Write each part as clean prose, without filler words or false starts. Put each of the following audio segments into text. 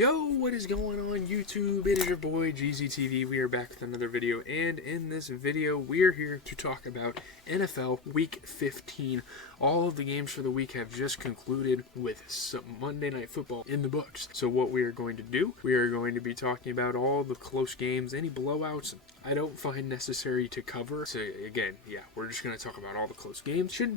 Yo, what is going on YouTube? It is your boy GZTV. We are back with another video, and in this video we are here to talk about NFL Week 15. All of the games for the week have just concluded with some Monday Night Football in the books. So what we are going to do, we are going to be talking about all the close games, any blowouts I don't find necessary to cover. So again, we're just going to talk about all the close games. Shouldn't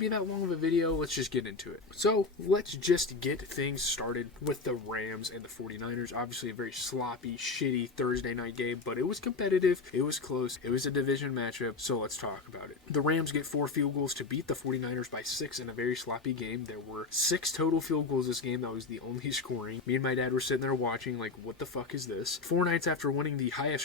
be that long of a video. Let's just get into it. So let's just get things started with the Rams and the 49ers. Obviously a very sloppy, shitty Thursday night game, but it was competitive. It was close. It was a division matchup. So let's talk about it. The Rams get 4 field goals to beat the 49ers by 6 in a very sloppy game. There were 6 total field goals this game. That was the only scoring. Me and my dad were sitting there watching like, what the fuck is this? 4 nights after winning the highest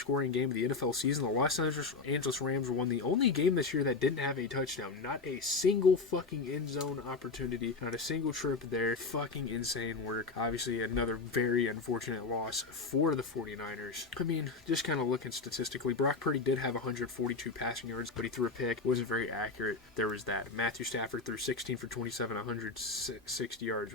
scoring game of the NFL season, the Los Angeles Rams won the only game this year that didn't have a touchdown. Not a single fucking end zone opportunity. Not a single trip there. Fucking insane work. Obviously another very unfortunate loss for the 49ers. I mean, just kind of looking statistically, Brock Purdy did have 142 passing yards, but he threw a pick. It wasn't very accurate. There was that. Matthew Stafford threw 16 for 27, 160 yards.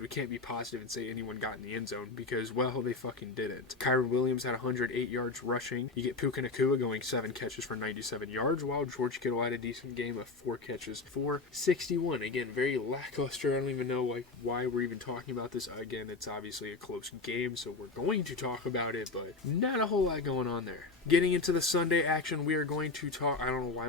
We can't be positive and say anyone got in the end zone because, well, they fucking didn't. Kyron Williams had 108 yards rushing. You get Puka Nacua going 7 catches for 97 yards, while George Kittle had a decent game of 4 catches for 61. Again, very lackluster. I don't even know why we're even talking about this. Again, it's obviously a close game, so we're going to talk about it, but not a whole lot going on there. Getting into the Sunday action, we are going to talk. I don't know why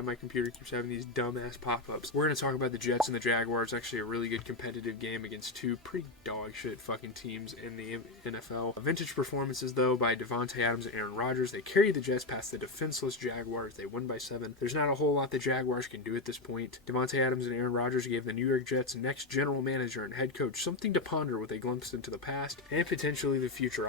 my computer keeps having these dumbass pop-ups. We're going to talk about the Jets and the Jaguars. Actually, a really good competitive game against 2 pretty dog shit fucking teams in the NFL. Vintage performances, though, by Davante Adams and Aaron Rodgers. They carried the Jets past the defenseless Jaguars. They won by 7. There's not a whole lot the Jaguars can do at this point. Davante Adams and Aaron Rodgers gave the New York Jets' next general manager and head coach something to ponder with a glimpse into the past and potentially the future.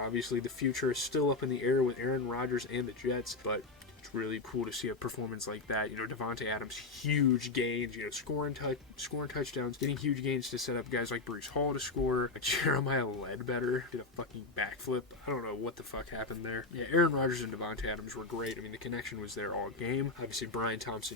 Obviously, the future is still up in the air with Aaron Rodgers and the Jets, but it's really cool to see a performance like that. You know, Davante Adams, huge gains, scoring touchdowns, getting huge gains to set up guys like Breece Hall to score. Jeremiah Ledbetter did a fucking backflip. I don't know what the fuck happened there. Yeah, Aaron Rodgers and Davante Adams were great. I mean, the connection was there all game. Obviously, Brian Thomas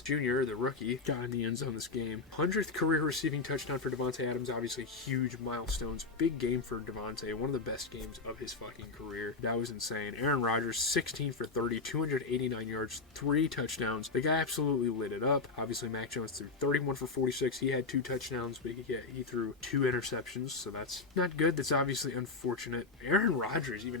Jr., the rookie, got in the end zone this game. 100th career receiving touchdown for Davante Adams. Obviously, huge milestones. Big game for Davante. One of the best games of his fucking career. That was insane. Aaron Rodgers, 16 for 30. 289 yards, 3 touchdowns. The guy absolutely lit it up. Obviously, Mac Jones threw 31 for 46. He had 2 touchdowns, but he threw 2 interceptions, so that's not good. That's obviously unfortunate. Aaron Rodgers even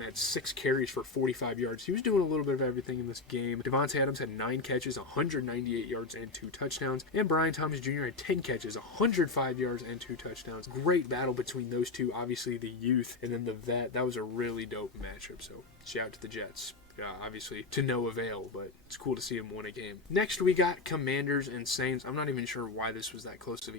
had 6 carries for 45 yards. He was doing a little bit of everything in this game. Davante Adams had 9 catches, 198 yards, and 2 touchdowns. And Brian Thomas Jr. had 10 catches, 105 yards, and 2 touchdowns. Great battle between those two. Obviously, the youth and then the vet. That was a really dope matchup, so shout out to the Jets. Obviously to no avail, but it's cool to see him win a game. Next, we got Commanders and Saints. I'm not even sure why this was that close of a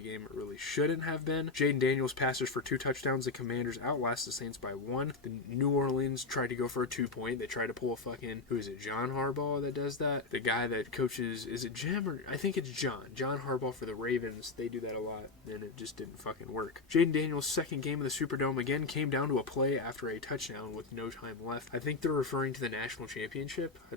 game. It really shouldn't have been. Jaden Daniels passes for 2 touchdowns. The Commanders outlast the Saints by 1. The New Orleans tried to go for a 2-point. They tried to pull a fucking, who is it, John Harbaugh that does that? The guy that coaches, is it Jim or, I think it's John Harbaugh for the Ravens. They do that a lot, and it just didn't fucking work. Jaden Daniels' second game of the Superdome again came down to a play after a touchdown with no time left. I think they're referring to the National Championship. I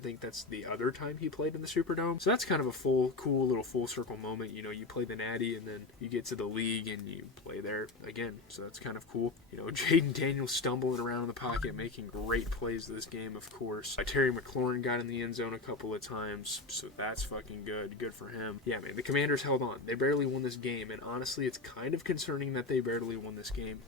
think that's the other time he played in the Superdome. So that's kind of a cool little full circle moment. You play the Natty and then you get to the league and you play there again. So that's kind of cool. Jaden Daniels stumbling around in the pocket, making great plays this game, of course. Terry McLaurin got in the end zone a couple of times, so that's fucking good. Good for him. Yeah, man, the Commanders held on. They barely won this game, and honestly, it's kind of concerning that they barely won this game.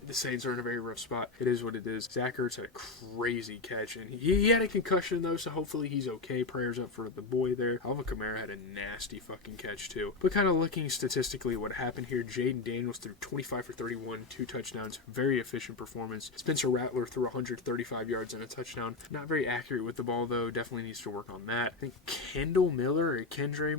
The Saints are in a very rough spot. It is what it is. Zach Ertz had a crazy catch, and he had a concussion, though, so hopefully he's okay. Prayers up for the boy there. Alvin Kamara had a nasty fucking catch, too. But kind of looking statistically what happened here, Jaden Daniels threw 25 for 31, 2 touchdowns. Very efficient performance. Spencer Rattler threw 135 yards and a touchdown. Not very accurate with the ball, though. Definitely needs to work on that. I think Kendre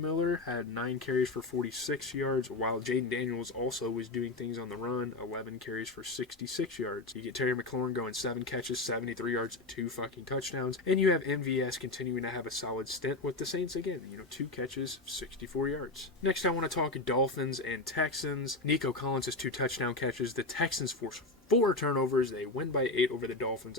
Miller had 9 carries for 46 yards, while Jaden Daniels also was doing things on the run, 11 carries for 66 yards. You get Terry McLaurin going 7 catches, 73 yards, 2 fucking touchdowns. And you have have MVS continuing to have a solid stint with the Saints again. 2 catches, 64 yards. Next, I want to talk Dolphins and Texans. Nico Collins has 2 touchdown catches. The Texans force 4 turnovers. They win by 8 over the Dolphins.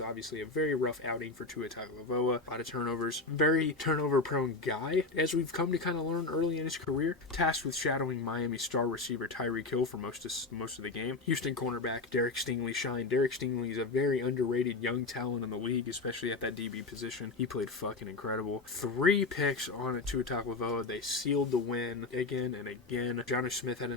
Obviously, a very rough outing for Tua Tagovailoa. A lot of turnovers. Very turnover-prone guy, as we've come to kind of learn early in his career. Tasked with shadowing Miami star receiver Tyreek Hill for most of the game. Houston cornerback Derek Stingley shined. Derek Stingley is a very underrated young talent in the league, especially at that DB position. He played fucking incredible. 3 picks on Tua Tagovailoa. They sealed the win again and again. Jonnu Smith had a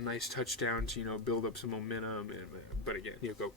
nice touchdown to build up some momentum. But again,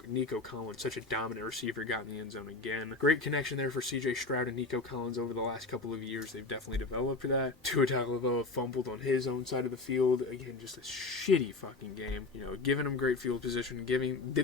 Nico Collins, such a dominant receiver, got in the end zone again. Great connection there for C.J. Stroud and Nico Collins over the last couple of years. They've definitely developed that. Tua Tagovailoa fumbled on his own side of the field. Again, just a shitty fucking game. Giving them great field position,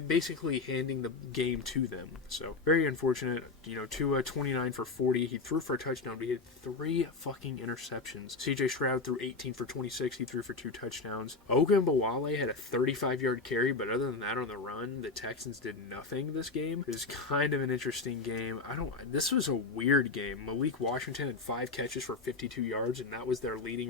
basically handing the game to them. So, very unfortunate. Tua, 29 for 40. He threw for a touchdown, but he had 3 fucking interceptions. C.J. Stroud threw 18 for 26. He threw for 2 touchdowns. Ogunbowale had a 35-yard carry, but other than that on the run, the Texans did nothing this game. It was kind of an interesting game. This was a weird game. Malik Washington had 5 catches for 52 yards, and that was their leading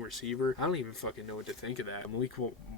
receiver. I don't even fucking know what to think of that. Malik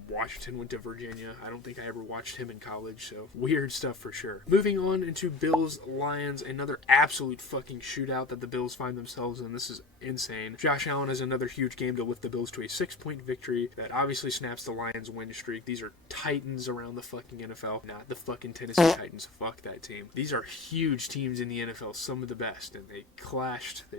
Washington went to Virginia. I don't think I ever watched him in college, so weird stuff for sure. Moving on into Bills-Lions, another absolute fucking shootout that the Bills find themselves in. This is insane. Josh Allen has another huge game to lift the Bills to a 6-point victory that obviously snaps the Lions' win streak. These are titans around the fucking NFL, not the fucking Tennessee Titans. Fuck that team. These are huge teams in the NFL, some of the best, and they clashed. They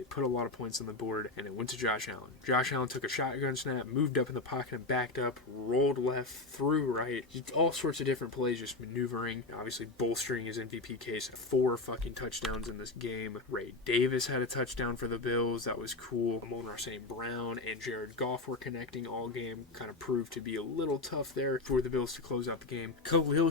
put a lot of points on the board, and it went to Josh Allen. Josh Allen took a shotgun snap, moved up in the pocket and backed up, rolled left, threw right, all sorts of different plays, just maneuvering, obviously bolstering his MVP case. 4 fucking touchdowns in this game. Ray Davis had a touchdown for the Bills. That was cool. Amon-Ra St. Brown and Jared Goff were connecting all game. Kind of proved to be a little tough there for the Bills to close out the game. Khalil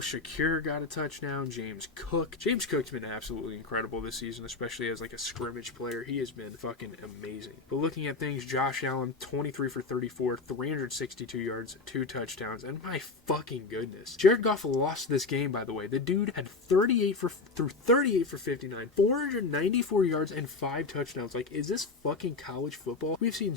Shakir got a touchdown. James Cook's been absolutely incredible this season, especially as like a scrimmage player. He has been fucking amazing. But looking at things, Josh Allen, 23 for 34, 362 yards, 2 touchdowns, and my fucking goodness. Jared Goff lost this game, by the way. The dude had 38 for 59, 494 yards, and 5 touchdowns. Like, is this fucking college football? We've seen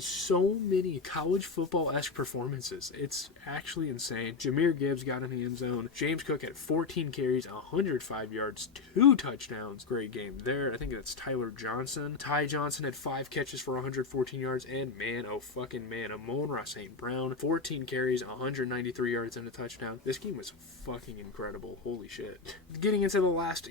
so many college football-esque performances. It's actually insane. Jahmyr Gibbs got in the end zone. James Cook had 14 carries, 105 yards, 2 touchdowns. Great game there. I think that's Tyler Johnson. Ty Johnson had 5 catches for 114 yards, and man, oh fucking man, Amon-Ra St. Brown, 14 carries, 193 yards, and a touchdown. This game was fucking incredible. Holy shit. Getting into the last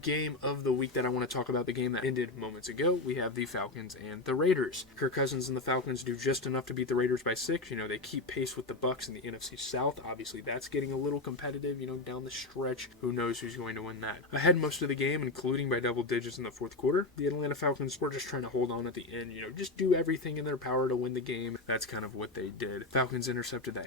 game of the week that I want to talk about, the game that ended moments ago, we have the Falcons and the Raiders. Kirk Cousins and the Falcons do just enough to beat the Raiders by 6. They keep pace with the Bucs in the NFC South. Obviously, that's getting a little competitive, down the stretch. Who knows who's going to win that? Ahead most of the game, including by double digits in the fourth quarter. The Atlanta Falcons were just trying to hold on at the end, just do everything in their power to win the game. That's kind of what they did. Falcons intercepted that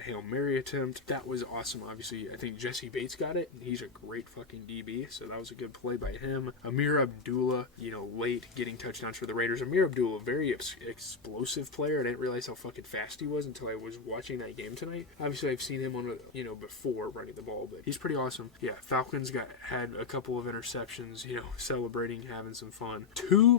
Hail Mary attempt. That was awesome. Obviously, I think Jesse Bates got it, and he's a great fucking DB, so that was a good play by him. Amir Abdullah, late getting touchdowns for the Raiders. Amir Abdullah, very explosive player. I didn't realize how fucking fast he was until I was watching that game tonight. Obviously, I've seen him on, before running the ball, but he's pretty awesome. Yeah, Falcons had a couple of interceptions, celebrating, having some fun. 2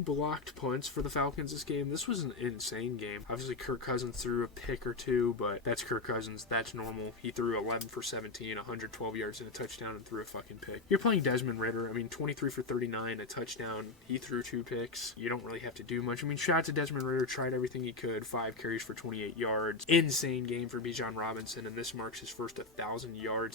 blocked punts for the Falcons this game. This was an insane game. Obviously, Kirk Cousins threw a pick or 2, but that's Kirk Cousins. That's normal. He threw 11 for 17, 112 yards and a touchdown, and threw a fucking pick. You're playing Desmond Ridder. 23 for 39, a touchdown. He threw 2 picks. You don't really have to do much. Shout out to Desmond Ridder. Tried everything he could. 5 carries for 28 yards. Insane game for Bijan Robinson, and this marks his first 1,000-yard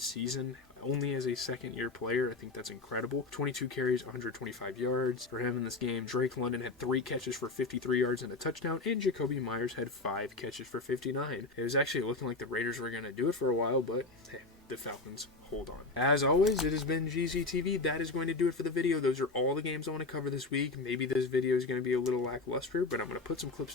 season. Only as a second-year player. I think that's incredible. 22 carries, 125 yards for him in this game. Drake London had 3 catches for 53 yards and a touchdown, and Jacoby Myers had 5 catches for 59. It was actually looking like the Raiders were going to do it for a while, but hey, the Falcons hold on. As always, it has been GZTV. That is going to do it for the video. Those are all the games I want to cover this week. Maybe this video is going to be a little lackluster, but I'm going to put some clips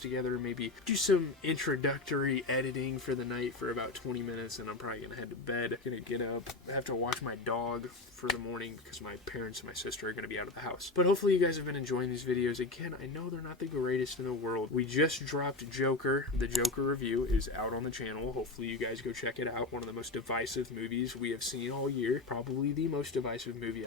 together and maybe do some introductory editing for the night for about 20 minutes, and I'm probably going to head to bed. Going to get up. I have to watch my dog for the morning because my parents and my sister are going to be out of the house. But hopefully you guys have been enjoying these videos. Again, I know they're not the greatest in the world. We just dropped Joker. The Joker review is out on the channel. Hopefully you guys go check it out. One of the most divisive movies we have seen me all year. Probably the most divisive movie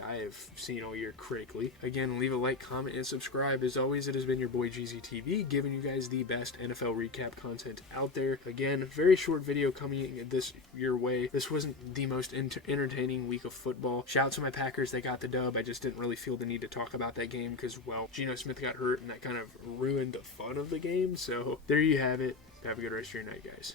I have seen all year critically. Again, leave a like, comment, and subscribe. As always, it has been your boy GZTV, giving you guys the best NFL recap content out there. Again, very short video coming this your way. This wasn't the most entertaining week of football. Shout out to my Packers, they got the dub. I just didn't really feel the need to talk about that game because, well, Geno Smith got hurt and that kind of ruined the fun of the game. So there you have it. Have a good rest of your night, guys.